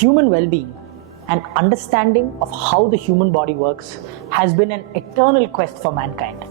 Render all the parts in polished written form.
Human well-being and understanding of how the human body works has been an eternal quest for mankind.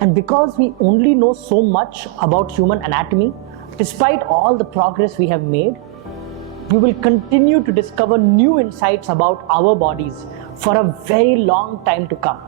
And because we only know so much about human anatomy, despite all the progress we have made, we will continue to discover new insights about our bodies for a very long time to come.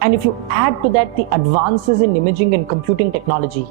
And if you add to that the advances in imaging and computing technology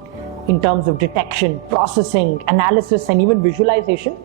in terms of detection, processing, analysis, and even visualization,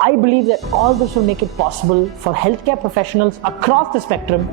I believe that all this will make it possible for healthcare professionals across the spectrum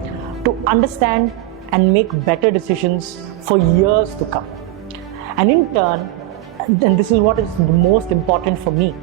to understand and make better decisions for years to come. And in turn, and this is what is the most important for me,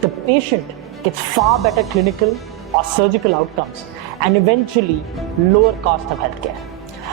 the patient gets far better clinical or surgical outcomes and eventually lower cost of healthcare.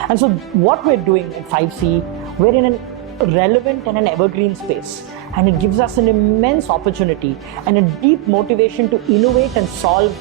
And so what we're doing at 5C, we're in a relevant and an evergreen space, and it gives us an immense opportunity and a deep motivation to innovate and solve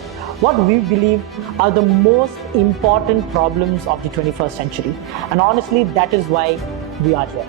what we believe are the most important problems of the 21st century. And honestly, that is why we are here.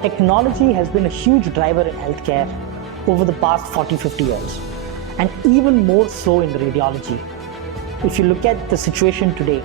Technology has been a huge driver in healthcare over the past 40-50 years, and even more so in radiology. If you look at the situation today,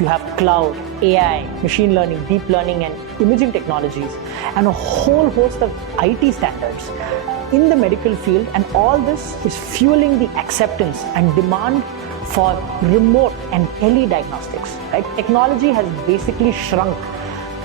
you have cloud, AI, machine learning, deep learning, and imaging technologies, and a whole host of IT standards in the medical field, and all this is fueling the acceptance and demand for remote and tele-diagnostics. Right? Technology has basically shrunk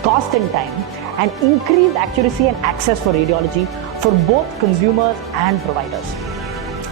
cost and time and increased accuracy and access for radiology for both consumers and providers.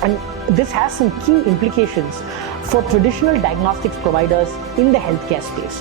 And this has some key implications for traditional diagnostics providers in the healthcare space,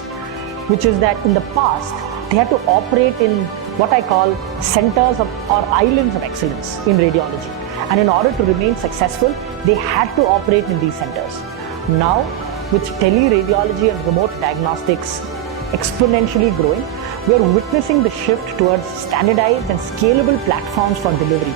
which is that in the past, they had to operate in what I call centers or islands of excellence in radiology. And in order to remain successful, they had to operate in these centers. Now, with teleradiology and remote diagnostics exponentially growing, we are witnessing the shift towards standardized and scalable platforms for delivery,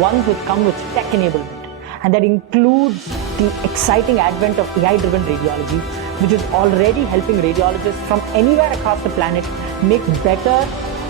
ones which come with tech enablement. And that includes the exciting advent of AI-driven radiology, which is already helping radiologists from anywhere across the planet make better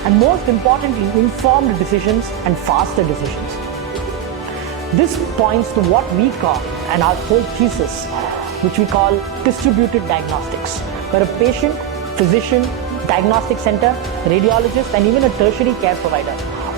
and, most importantly, informed decisions and faster decisions. This points to what we call, and our whole thesis, which we call distributed diagnostics, where a patient, physician, diagnostic center, radiologist, and even a tertiary care provider,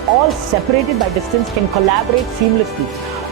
all separated by distance, can collaborate seamlessly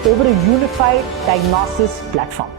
over a unified diagnosis platform.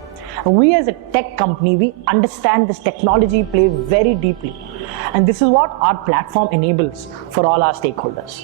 And we as a tech company, we understand this technology play very deeply. And this is what our platform enables for all our stakeholders.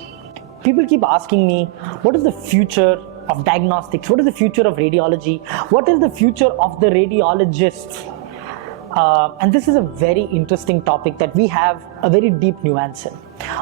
People keep asking me, what is the future of diagnostics? What is the future of radiology? What is the future of the radiologist? And this is a very interesting topic that we have a very deep nuance in.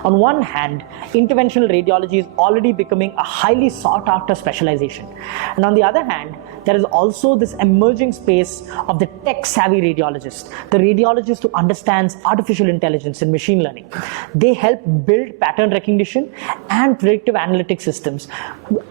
On one hand, interventional radiology is already becoming a highly sought after specialization. And on the other hand, there is also this emerging space of the tech-savvy radiologist, the radiologist who understands artificial intelligence and machine learning. They help build pattern recognition and predictive analytic systems,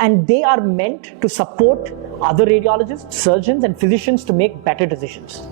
and they are meant to support other radiologists, surgeons, and physicians to make better decisions.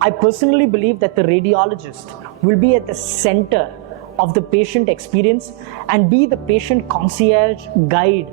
I personally believe that the radiologist will be at the center of the patient experience and be the patient concierge guide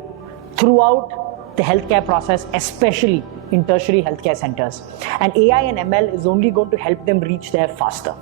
throughout the healthcare process, especially in tertiary healthcare centers. And AI and ML is only going to help them reach there faster.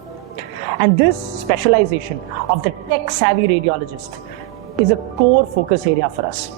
And this specialization of the tech-savvy radiologist is a core focus area for us.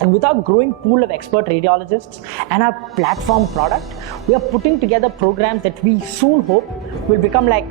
And with our growing pool of expert radiologists and our platform product, we are putting together programs that we soon hope will become like,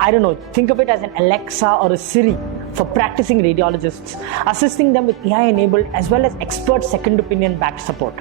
I don't know, think of it as an Alexa or a Siri for practicing radiologists, assisting them with AI-enabled as well as expert second opinion-backed support.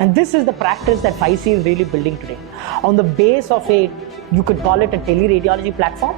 And this is the practice that 5C is really building today. On the base of you could call it a teleradiology platform,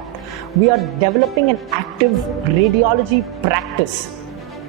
we are developing an active radiology practice,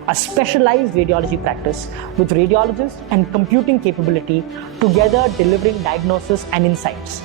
a specialized radiology practice with radiologists and computing capability together delivering diagnosis and insights.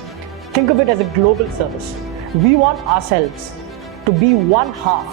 Think of it as a global service. We want ourselves to be one half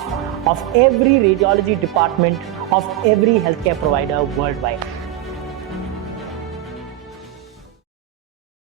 of every radiology department of every healthcare provider worldwide.